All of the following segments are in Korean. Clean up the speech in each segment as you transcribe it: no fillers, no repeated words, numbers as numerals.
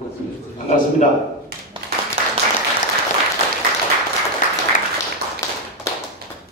반갑습니다.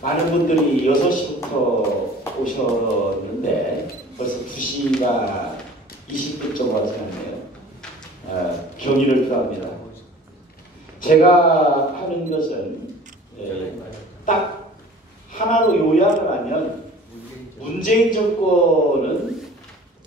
많은 분들이 6시부터 오셨는데 벌써 2시가 20분 정도 지났네요. 경의를 표합니다. 제가 하는 것은 딱 하나로 요약을 하면 문재인 정권은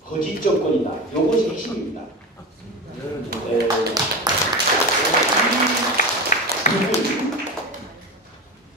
거짓 정권이다. 이것이 핵심입니다.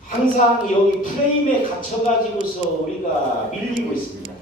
항상 여기 프레임에 갇혀가지고서 우리가 밀리고 있습니다.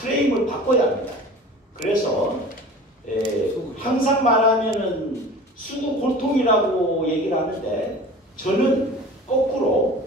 프레임을 바꿔야 합니다. 그래서 항상 말하면은 수구 골통이라고 얘기를 하는데 저는 거꾸로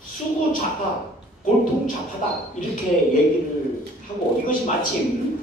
수구 좌파, 골통 좌파다 이렇게 얘기를 하고 이것이 마침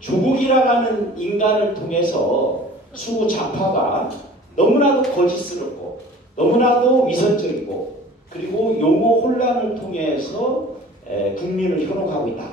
조국이라는 인간을 통해서 수구 좌파가 너무나도 거짓스럽고 너무나도 위선적이고 그리고 용어 혼란을 통해서 국민을 현혹하고 있다.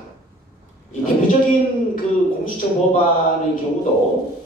이 대표적인 그 공수처 법안의 경우도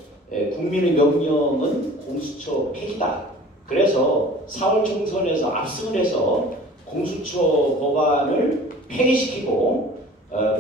국민의 명령은 공수처 폐기다. 그래서 4월 총선에서 압승을 해서 공수처 법안을 폐기시키고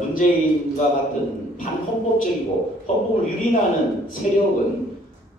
문재인과 같은 반헌법적이고 헌법을 유린하는 세력은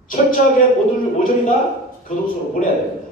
철저하게 모조리 다 교도소로 보내야 됩니다.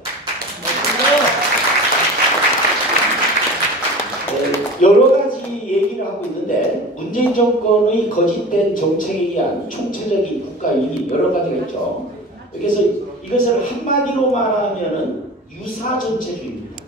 여러 가지 얘기를 하고 있는데 문재인 정권의 거짓된 정책에 의한 총체적인 국가 이익 여러 가지가 있죠. 그래서 이것을 한마디로 말하면은 유사 전체주의입니다.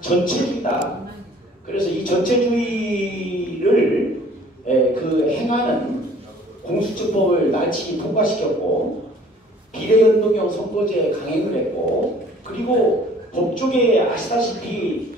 전체주의다. 그래서 이 전체주의를 행하는 공수처법을 난치히 통과시켰고 비례연동형 선거제 강행을 했고 그리고 법조계에 아시다시피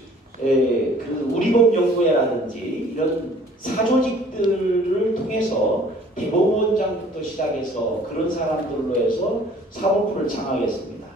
우리법연구회라든지 이런 사조직들을 통해서 대법원장부터 시작해서 그런 사람들로 해서 사법부를 장악했습니다.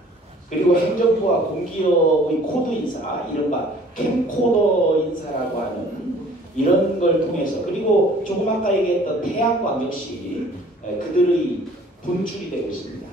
그리고 행정부와 공기업의 코드 인사, 이른바 캠코더 인사라고 하는 이런 걸 통해서 그리고 조금 아까 얘기했던 태양광 역시 그들의 분출이 되고 있습니다.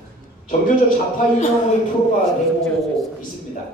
정교조 좌파 인형의 표가 되고 있습니다.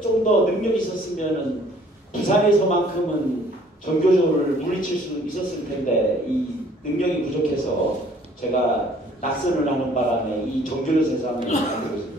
좀 더 능력이 있었으면 부산에서만큼은 정교조를 물리칠 수 있었을 텐데 이 능력이 부족해서 제가 낙선을 하는 바람에 이 정교조 세상을 만들고 있습니다.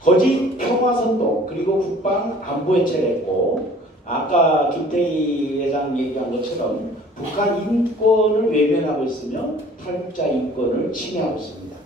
거짓 평화선동 그리고 국방 안보해체를 했고 아까 김태희 회장 얘기한 것처럼 북한 인권을 외면하고 있으며 탈북자 인권을 침해하고 있습니다.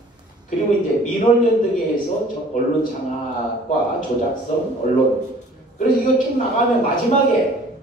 그리고 이제 민원연대계에서 언론 장악과 조작성 언론. 그래서 이거 쭉 나가면 마지막에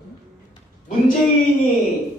문재인이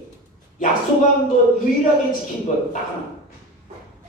약속한 것 유일하게 지킨 것 딱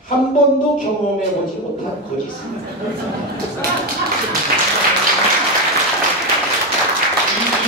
한 번도 경험해보지 못한 거짓입니다.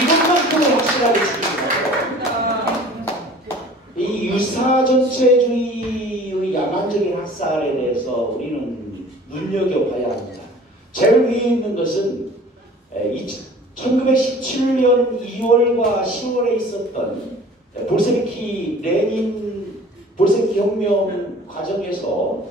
이것만큼은 확실하게 지킨 거죠. 이 유사전체주의의 야만적인 학살에 대해서 우리는 눈여겨봐야 합니다. 제일 위에 있는 것은 1917년 2월과 10월에 있었던 볼셰비키 혁명 과정에서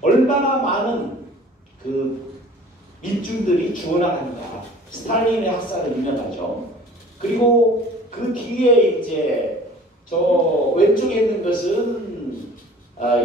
얼마나 많은 그 민중들이 죽어나가는가. 스탈린의 학살은 유명하죠. 그리고 그 뒤에 이제 저 왼쪽에 있는 것은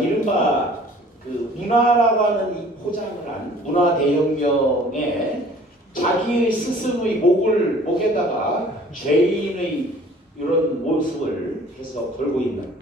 이른바 그 문화라고 하는 이 포장을 한 문화 대혁명에 자기의 스승의 목에다가 죄인의 이런 모습을 해서 걸고 있는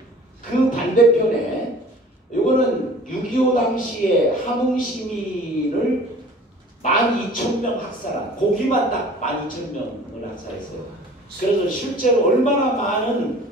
그 반대편에 이거는 6.25 당시에 함흥 시민을 12,000명 학살한 고기만 딱 12,000명을 학살했어요. 그래서 실제로 얼마나 많은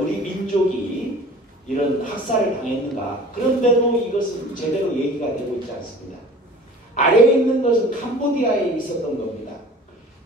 우리 민족이 이런 학살을 당했는가. 그런데도 이것은 제대로 얘기가 되고 있지 않습니다. 아래에 있는 것은 캄보디아에 있었던 겁니다.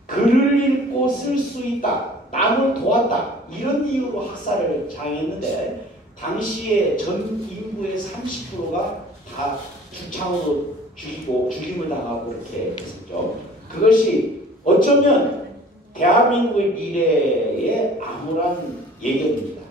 글을 읽고 쓸 수 있다. 남을 도왔다. 이런 이유로 학살을 당했는데 당시에 전 인구의 30%가 다 죽창으로 죽이고 죽임을 당하고 이렇게 했었죠. 그것이 어쩌면 대한민국의 미래의 암울한 예견입니다.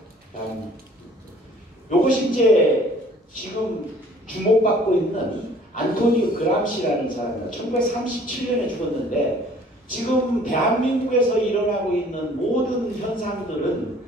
이것이 이제 지금 주목받고 있는 안토니오 그람시라는 사람입니다. 1937년에 죽었는데 지금 대한민국에서 일어나고 있는 모든 현상들은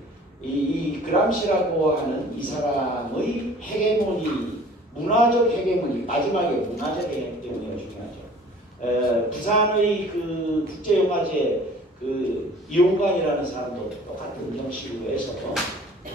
이 그람시라고 하는 이 사람의 헤게모니, 문화적 헤게모니, 마지막에 문화적 헤게모니가 중요하죠. 부산의 그 국제영화제 그 이용관이라는 사람도 똑같은 형식으로 해서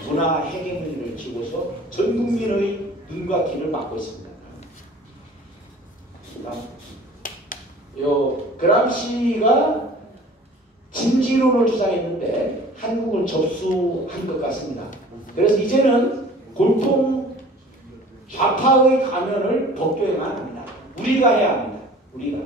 문화 헤게모니를 쥐고서 전 국민의 눈과 귀를 막고 있습니다. 요 그람시가 진지론을 주장했는데 한국을 접수한 것 같습니다. 그래서 이제는 골통 좌파의 가면을 벗겨야만 합니다. 우리가 해야 합니다. 우리가.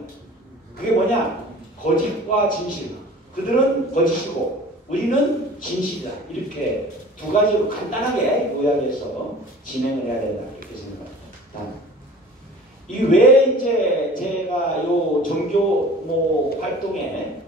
그게 뭐냐? 거짓과 진실. 그들은 거짓이고 우리는 진실이다. 이렇게 두 가지로 간단하게 요약해서 진행을 해야 된다. 이렇게 생각합니다. 이 왜 이제 제가 요 종교 활동에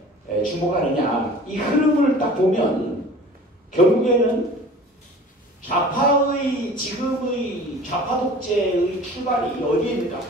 주목하느냐, 이 흐름을 딱 보면 결국에는 좌파의 지금의 좌파 독재의 출발이 어디입니까?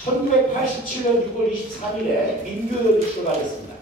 1987년 6월 23일에 민교협이 출발했습니다.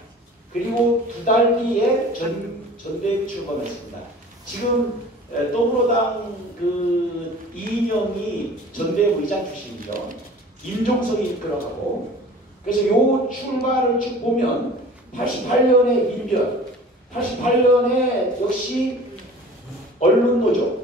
그리고 두 달 뒤에 전대협이 출범했습니다. 지금 더불어당 그 이인영이 전대협 의장 출신이죠. 임종석이 이끌어가고, 그래서 요 출발을 쭉 보면 88년에 민변, 88년에 역시 언론노조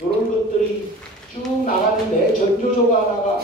이런 것들이 쭉 나갔는데 전교조가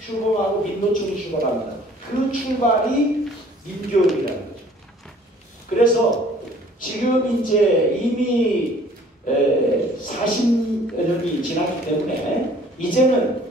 출범하고 민노총이 출발합니다. 그 출발이 민교협이라는 거죠. 그래서 지금 이제 이미 40년이 지났기 때문에 이제는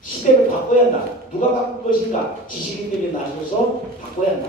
시대를 바꿔야 한다. 누가 바꿀 것인가? 지식인들이 나서서 바꿔야 한다.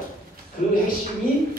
그 핵심이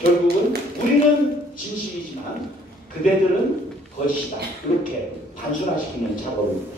결국은 우리는 진실이지만 그대들은 거짓이다. 이렇게 단순화시키는 작업입니다.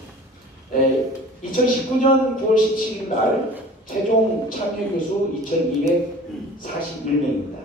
2019년 9월 17일 날 최종 참여 교수 2241명입니다.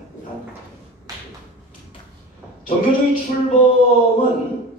종교주의 출범은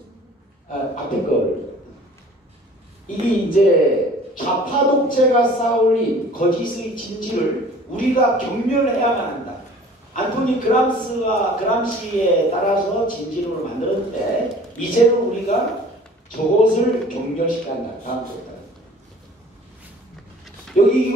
앞에 걸 이게 이제 좌파 독재가 쌓아올린 거짓의 진실을 우리가 경멸해야만 한다. 안토니 그람시에 따라서 진실을 만들었는데 이제는 우리가 저것을 경멸시켜야 한다. 다음 겁니다. 여기 이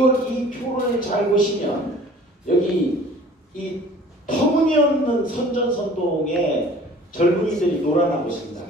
표를 잘 보시면 여기 이 터무니없는 선전선동에 젊은이들이 놀아나고 있습니다.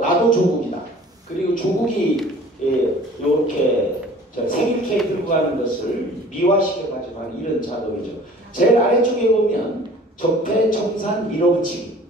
나도 조국이다. 그리고 조국이 이렇게 생일 케이크 들고 가는 것을 미화시켜가지고 하는 이런 작업이죠. 제일 아래쪽에 보면 적폐청산 밀어붙이기,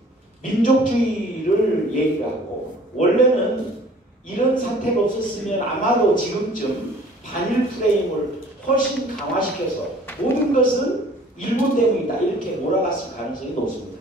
민족주의를 얘기하고, 원래는 이런 사태가 없었으면 아마도 지금쯤 반일 프레임을 훨씬 강화시켜서 모든 것은 일본 때문이다 이렇게 몰아갔을 가능성이 높습니다.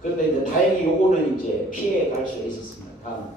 그런데 이제 다행히 요거는 이제 피해 갈 수 있었습니다. 다음.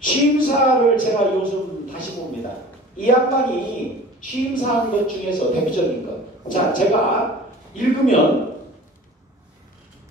취임사를 제가 요즘 다시 봅니다. 이 양반이 취임사한 것 중에서 대표적인 것. 자, 제가 읽으면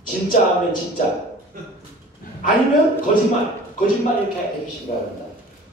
진짜 하면 진짜, 아니면 거짓말 이렇게 해주시기 바랍니다.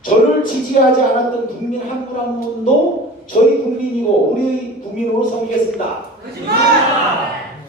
저를 지지하지 않았던 국민 한 분 한 분도 저희 국민이고 우리 국민으로 섬기겠습니다. 거짓말!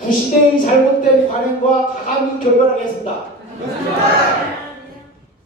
구시대의 잘못된 관행과 가감히 결별하겠습니다. 거짓말!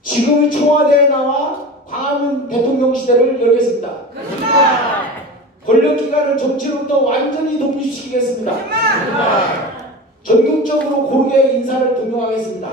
지금의 청와대에 나와 광화문 대통령 시대를 열겠습니다. 권력기관을 정치로부터 완전히 독립시키겠습니다. 전국적으로 고르게 인사를 등용하겠습니다.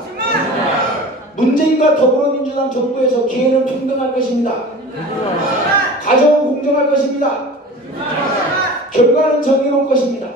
문재인과 더불어민주당 정부에서 기회는 평등할 것입니다. 가정은 공정할 것입니다. 결과는 정의로울 것입니다.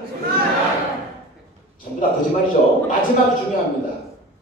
전부 다 거짓말이죠. 마지막이 중요합니다.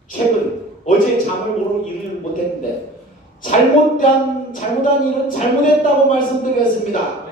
최근 어제 잠을 이루지 못했는데 잘못한 일은 잘못했다고 말씀드리겠습니다.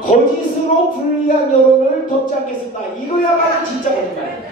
거짓으로 불리한 여론을 덮지 않겠습니다. 이거야말로 진짜 거짓말입니다.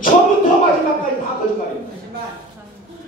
처음부터 마지막까지 다 거짓말입니다.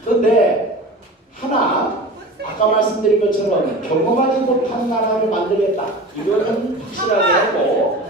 그런데 하나 아까 말씀드린 것처럼 경험하지 못한 나라를 만들겠다. 이거는 확실하게 하고,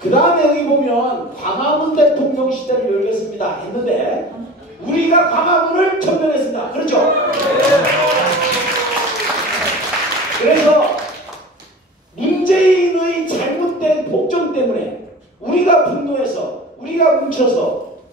그 다음에 여기 보면 광화문 대통령 시대를 열겠습니다 했는데 우리가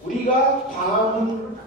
우리가 광화문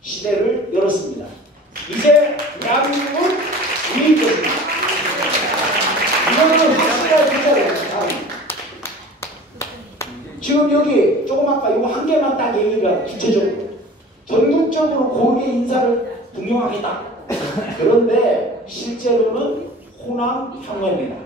시대를 열었습니다. 이제 대한민국은 우리 것입니다. 이거는 확실하게 진짜로 지금 여기 조금 아까 이거 한 개만 딱 얘기가 구체적으로 전국적으로 고위의 인사를 등용하겠다. 그런데 실제로는 호남 혁명입니다.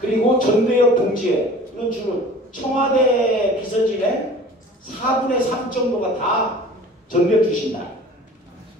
그리고 전대협 동지회 이건 주로 청와대 비서진의 4분의 3 정도가 다 전대협 출신이다.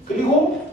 그리고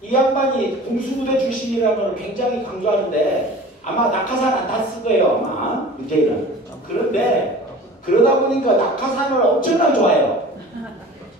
이 양반이 공수부대 출신이라는 걸 굉장히 강조하는데 아마 낙하산 안 탔을 거예요. 아마 문재인은. 그런데 그러다 보니까 낙하산을 엄청나게 좋아해요.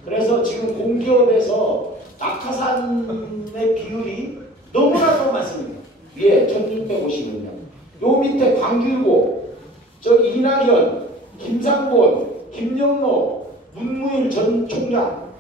그래서 지금 공기업에서 낙하산의 비율이 너무나도 많습니다. 위에 1650명. 요 밑에 광길고, 저기 이낙연, 김상곤, 김영로, 문무일 전 총장,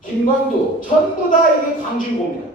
김광두 전부 다 이게 광주일고입니다.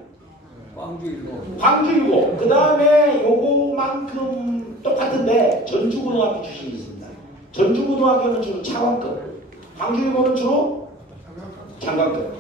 광주일고. 그 다음에 요거만큼 똑같은데 전주고등학교 출신이 있습니다. 전주고등학교는 주로 차관급, 광주일고는 주로 장관급.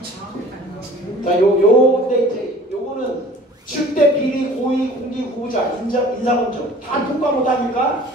자, 요 데이트, 요거는 7대 비리 고위 공기 후보자 인사검증 다 통과 못하니까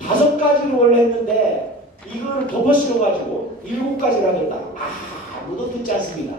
5가지를 원래 했는데 이걸 덮어씌워가지고 7가지를 하겠다. 아무도 듣지 않습니다.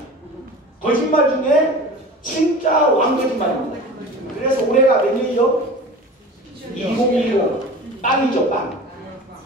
거짓말 중에 진짜 왕거짓말입니다. 그래서 올해가 몇 년이죠? 2020 빵이죠.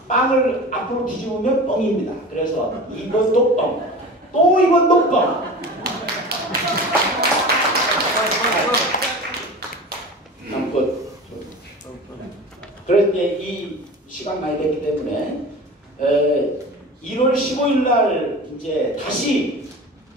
빵을 앞으로 뒤집으면 뻥입니다. 그래서 이번도 뻥, 또 이번도 뻥. 그래서 이제 이 시간 많이 됐기 때문에 1월 15일 날 이제 다시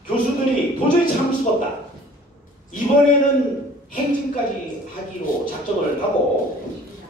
교수들이 도저히 참을 수가 없다. 이번에는 행진까지 하기로 작정을 하고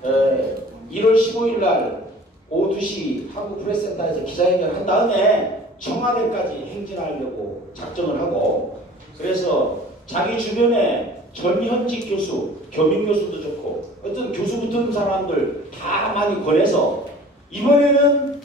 1월 15일 날 오후 2시 한국프레스센터에서 기자회견을 한 다음에 청와대까지 행진하려고 작정을 하고 그래서 자기 주변에 전현직 교수, 겸임 교수도 좋고 어떤 교수 붙은 사람들 다 많이 권해서 이번에는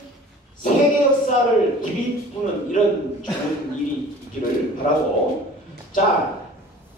세계 역사를 뒤집는 이런 좋은 일이 있기를 바라고 자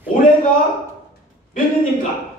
올해가 몇 년입니까?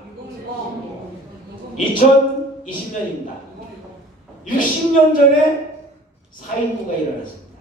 2020년입니다. 60년 전에 4.19가 일어났습니다.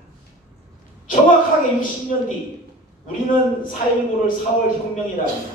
정확하게 60년 뒤 우리는 4.19를 4월 혁명이라 합니다.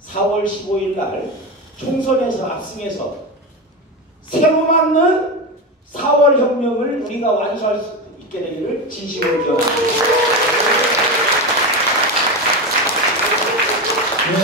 4월 15일 날 총선에서 압승해서 새로 맞는 4월 혁명을 우리가 완수할 수 있게 되기를 진심으로 기원합니다. 네,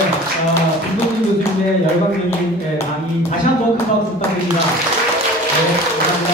김동준 교수님의 열광적인 강의 다시 한번 큰 박수 부탁드립니다. 네, 감사합니다.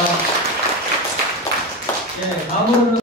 네, 다음으로는